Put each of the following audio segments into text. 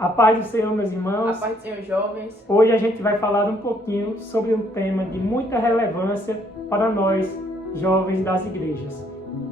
A paz do Senhor, meus A irmãos. paz do Senhor, jovens. Hoje a gente vai falar um pouquinho sobre um tema de muita relevância para nós, jovens das igrejas,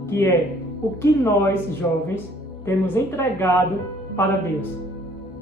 que é o que nós, jovens, temos entregado para Deus.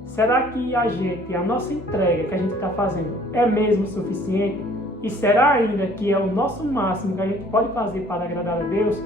Será que a nossa entrega que a gente está fazendo é mesmo suficiente? E será ainda que é o nosso máximo que a gente pode fazer para agradar a Deus?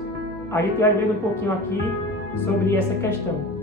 A gente vai ver um pouquinho aqui sobre essa questão.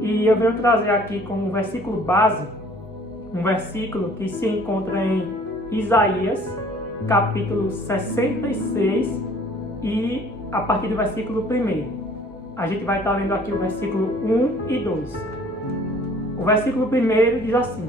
E eu venho trazer aqui como versículo base, um versículo que se encontra em Isaías, capítulo 66, e a partir do versículo 1. A gente vai estar lendo aqui o versículo 1 e 2. O versículo 1 diz assim: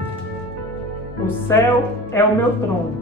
O céu é o meu trono,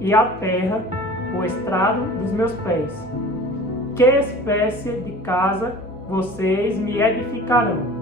e a terra o estrado dos meus pés. Que espécie de casa vocês me edificarão?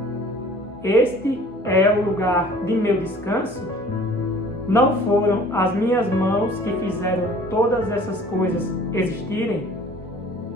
Este é o lugar de meu descanso? Não foram as minhas mãos que fizeram todas essas coisas existirem?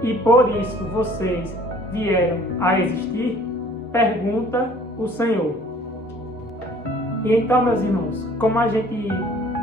E por isso vocês vieram a existir? Pergunta o Senhor. E então, meus irmãos, como a gente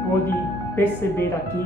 pôde perceber aqui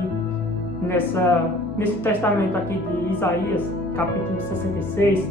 nesse testamento aqui de Isaías, capítulo 66,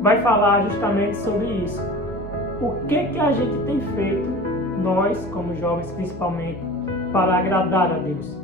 vai falar justamente sobre isso. O que a gente tem feito, nós como jovens principalmente, para agradar a Deus?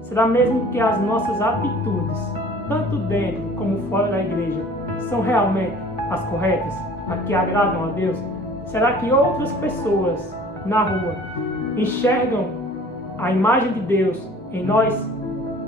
Será mesmo que as nossas atitudes, tanto dentro como fora da igreja, são realmente as corretas, as que agradam a Deus? Será que outras pessoas na rua enxergam a imagem de Deus em nós?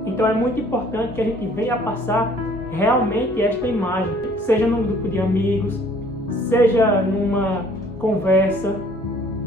Então é muito importante que a gente venha passar realmente esta imagem, seja num grupo de amigos, seja numa conversa,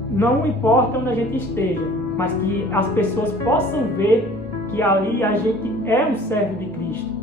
não importa onde a gente esteja, mas que as pessoas possam ver que ali a gente é um servo de Cristo,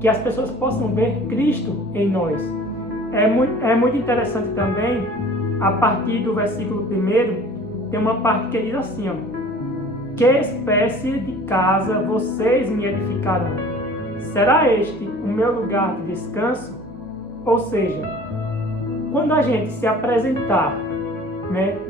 que as pessoas possam ver Cristo em nós. É muito interessante também, a partir do versículo 1, tem uma parte que diz assim, que espécie de casa vocês me edificarão? Será este o meu lugar de descanso? Ou seja, quando a gente se apresentar,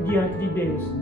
diante de Deus,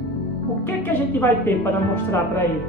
o que a gente vai ter para mostrar para Ele?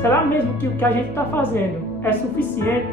Será mesmo que o que a gente está fazendo é suficiente?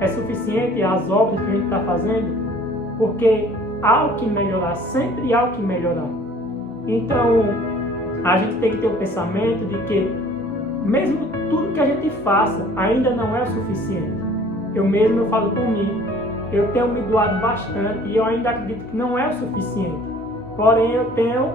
É suficiente as obras que a gente está fazendo? Porque há o que melhorar, sempre há o que melhorar. Então, a gente tem que ter o pensamento de que, mesmo tudo que a gente faça, ainda não é o suficiente. Eu falo por mim, eu tenho me doado bastante e eu ainda acredito que não é o suficiente. Porém, eu tenho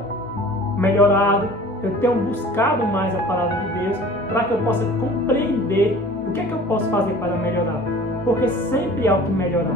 melhorado, eu tenho buscado mais a palavra de Deus para que eu possa compreender o que é que eu posso fazer para melhorar. Porque sempre há o que melhorar.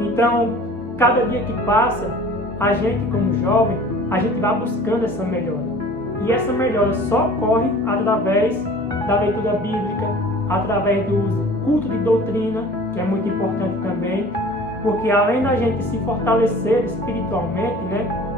Então, cada dia que passa, a gente como jovem, a gente vai buscando essa melhora. E essa melhora só ocorre através da leitura bíblica, através do culto de doutrina, que é muito importante também, porque além da gente se fortalecer espiritualmente,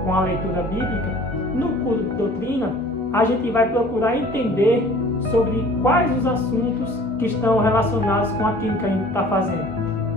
com a leitura bíblica, no culto de doutrina, a gente vai procurar entender sobre quais os assuntos que estão relacionados com aquilo que a gente está fazendo,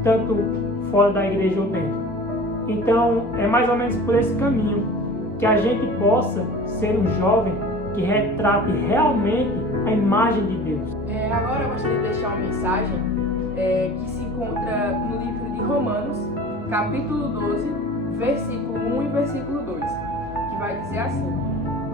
tanto fora da igreja ou dentro. Então, é mais ou menos por esse caminho que a gente possa ser um jovem que retrate realmente a imagem de Deus. Agora eu gostaria de deixar uma mensagem que se encontra no livro de Romanos, capítulo 12, versículo 1 e versículo 2, que vai dizer assim: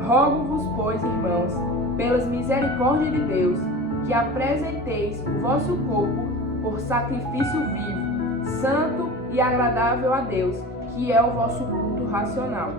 Rogo-vos, pois, irmãos, pelas misericórdias de Deus, que apresenteis o vosso corpo por sacrifício vivo, santo e agradável a Deus, que é o vosso culto racional.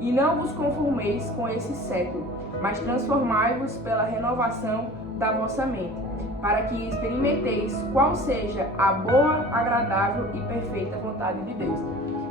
E não vos conformeis com esse século, mas transformai-vos pela renovação da vossa mente, para que experimenteis qual seja a boa, agradável e perfeita vontade de Deus.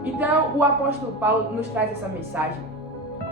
Então, o apóstolo Paulo nos traz essa mensagem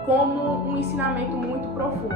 como um ensinamento muito profundo.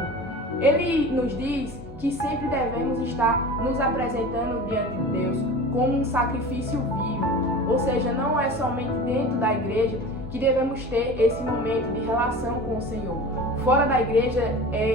Ele nos diz que sempre devemos estar nos apresentando diante de Deus como um sacrifício vivo, ou seja, não é somente dentro da igreja que devemos ter esse momento de relação com o Senhor. Fora da igreja,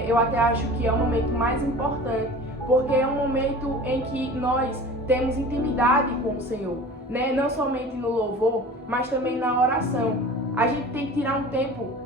eu até acho que é o momento mais importante, porque é um momento em que nós temos intimidade com o Senhor, Não somente no louvor, mas também na oração. a gente tem que tirar um tempo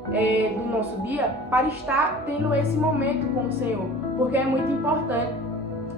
do nosso dia para estar tendo esse momento com o Senhor, porque é muito importante.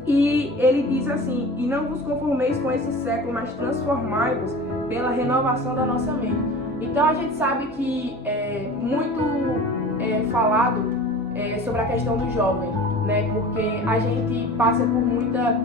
E ele diz assim: e não vos conformeis com esse século, mas transformai-vos pela renovação da nossa mente. Então a gente sabe que muito falado sobre a questão do jovem, né? Porque a gente passa por muita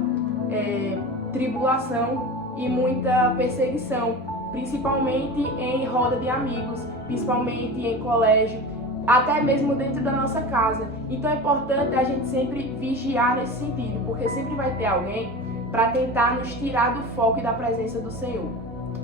tribulação e muita perseguição, principalmente em roda de amigos, principalmente em colégio, até mesmo dentro da nossa casa. Então é importante a gente sempre vigiar nesse sentido, porque sempre vai ter alguém para tentar nos tirar do foco e da presença do Senhor.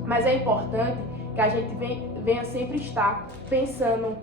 Mas é importante que a gente venha sempre estar pensando,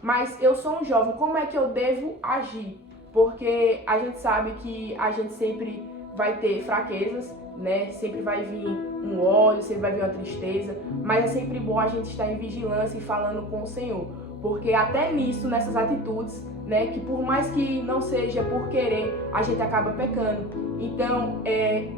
mas eu sou um jovem, como é que eu devo agir? Porque a gente sabe que a gente sempre vai ter fraquezas, né? Sempre vai vir um ódio, sempre vai vir uma tristeza, mas é sempre bom a gente estar em vigilância e falando com o Senhor, porque até nisso, nessas atitudes, né, que por mais que não seja por querer, a gente acaba pecando. Então,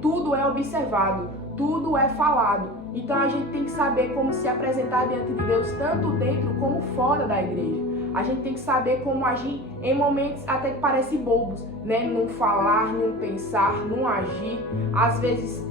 tudo é observado, tudo é falado. Então a gente tem que saber como se apresentar diante de Deus, tanto dentro como fora da igreja. A gente tem que saber como agir em momentos até que parecem bobos, né? Num falar, num pensar, num agir. Às vezes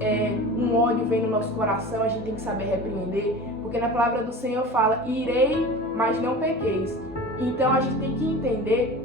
um ódio vem no nosso coração, a gente tem que saber repreender, porque na palavra do Senhor fala: irei, mas não pequeis. Então a gente tem que entender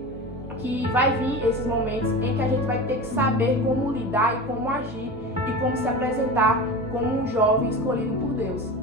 que vai vir esses momentos em que a gente vai ter que saber como lidar e como agir e como se apresentar como um jovem escolhido por Deus.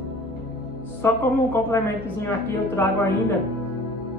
Só como um complementozinho aqui, eu trago ainda,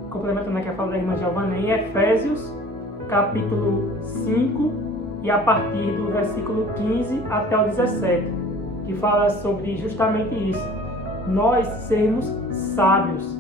complementando aqui a fala da irmã Giovana, em Efésios, capítulo 5, e a partir do versículo 15 até o 17, que fala sobre justamente isso, nós sermos sábios.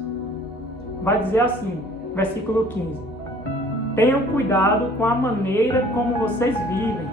Vai dizer assim, versículo 15: tenham cuidado com a maneira como vocês vivem,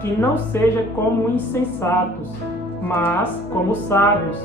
que não seja como insensatos, mas como sábios,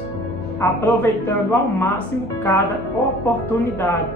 aproveitando ao máximo cada oportunidade,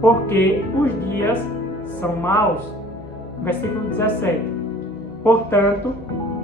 porque os dias são maus. Versículo 17: portanto,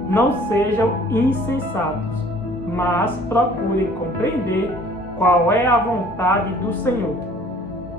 não sejam insensatos, mas procurem compreender qual é a vontade do Senhor.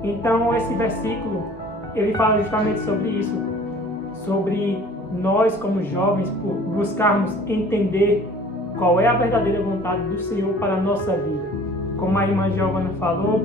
Então, esse versículo, ele fala justamente sobre isso, sobre nós como jovens buscarmos entender qual é a verdadeira vontade do Senhor para a nossa vida. Como a irmã Giovana falou,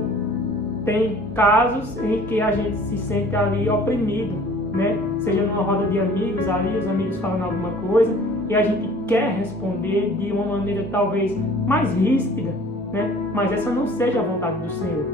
tem casos em que a gente se sente ali oprimido, né? Seja numa roda de amigos, ali os amigos falando alguma coisa e a gente quer responder de uma maneira talvez mais ríspida, né? Mas essa não seja a vontade do Senhor.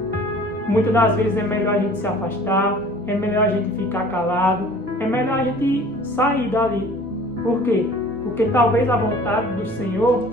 Muitas das vezes é melhor a gente se afastar, é melhor a gente ficar calado, é melhor a gente sair dali. Por quê? Porque talvez a vontade do Senhor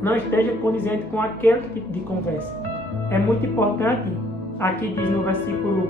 não esteja condizente com aquele tipo de conversa. É muito importante, aqui diz no versículo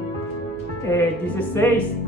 16,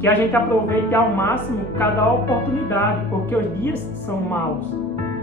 que a gente aproveite ao máximo cada oportunidade, porque os dias são maus.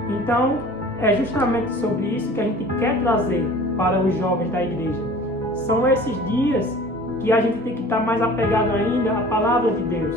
Então, é justamente sobre isso que a gente quer trazer para os jovens da igreja. São esses dias que a gente tem que estar mais apegado ainda à palavra de Deus,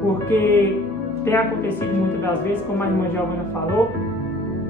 porque tem acontecido muitas das vezes, como a irmã Giovana falou,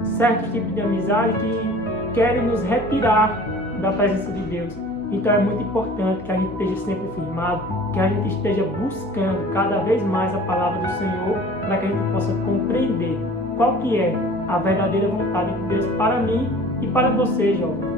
certos tipos de amizade que querem nos retirar da presença de Deus. Então é muito importante que a gente esteja sempre firmado, que a gente esteja buscando cada vez mais a palavra do Senhor, para que a gente possa compreender qual que é a verdadeira vontade de Deus para mim e para você, jovem.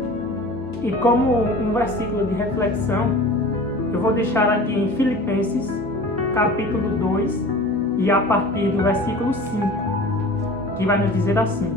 E como um versículo de reflexão, eu vou deixar aqui em Filipenses, capítulo 2, e a partir do versículo 5, que vai nos dizer assim: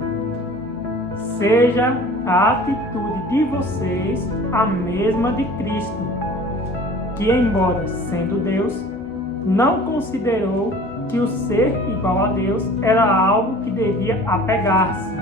seja a atitude de vocês a mesma de Cristo, que, embora sendo Deus, não considerou que o ser igual a Deus era algo que devia apegar-se,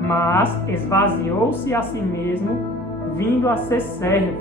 mas esvaziou-se a si mesmo, vindo a ser servo,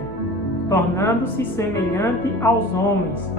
tornando-se semelhante aos homens,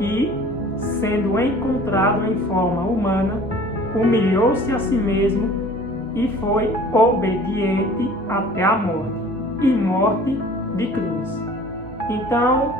e, sendo encontrado em forma humana, humilhou-se a si mesmo e foi obediente até a morte, e morte de cruz. Então,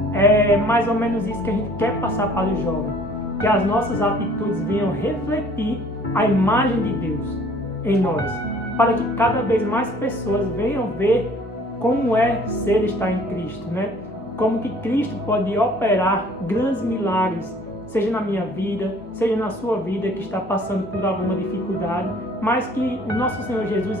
é mais ou menos isso que a gente quer passar para o jovem, que as nossas atitudes venham refletir a imagem de Deus em nós, para que cada vez mais pessoas venham ver como é ser estar em Cristo, né? Como que Cristo pode operar grandes milagres, seja na minha vida, seja na sua vida que está passando por alguma dificuldade, mas que o nosso Senhor Jesus,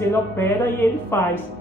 Ele opera e Ele faz.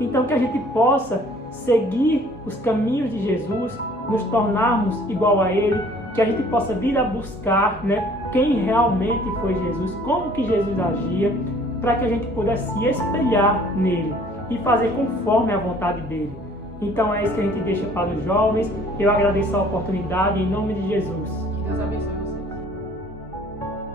Então que a gente possa seguir os caminhos de Jesus, nos tornarmos igual a Ele, que a gente possa vir a buscar, né, quem realmente foi Jesus, como que Jesus agia, para que a gente pudesse se espelhar nele e fazer conforme a vontade dele. Então é isso que a gente deixa para os jovens. Eu agradeço a oportunidade em nome de Jesus. Que Deus abençoe você.